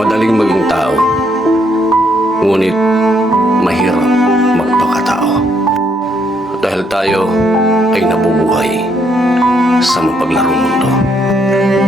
Madaling maging tao, ngunit mahirap magpakatao. Dahil tayo ay nabubuhay sa mapaglarong mundo.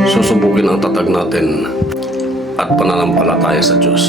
Susubukin ang tatag natin at pananampalataya sa Diyos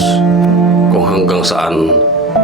kung hanggang saan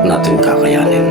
natin kakayanin.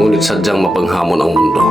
Ngunit sadyang mapanghamon ang mundo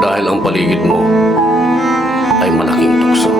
dahil ang paligid mo ay malaking tukso.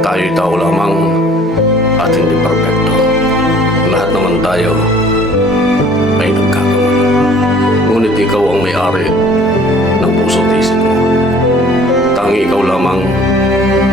Tayo'y tao lamang at hindi perpekto. Lahat naman tayo ay nagkakamali. Ngunit ikaw ang may-ari ng puso't isip mo. Tangi ikaw lamang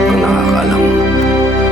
ang nakakaalam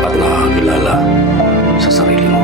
at nakakakilala sa sarili mo.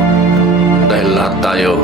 Dahil lahat tayo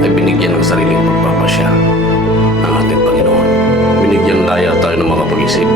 ay binigyan ng sariling pagpapasya ng ating Panginoon. Binigyan laya tayo ng makapag-isip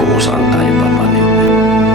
kung saan tayo papanig.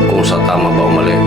Kung sa tama ba o mali,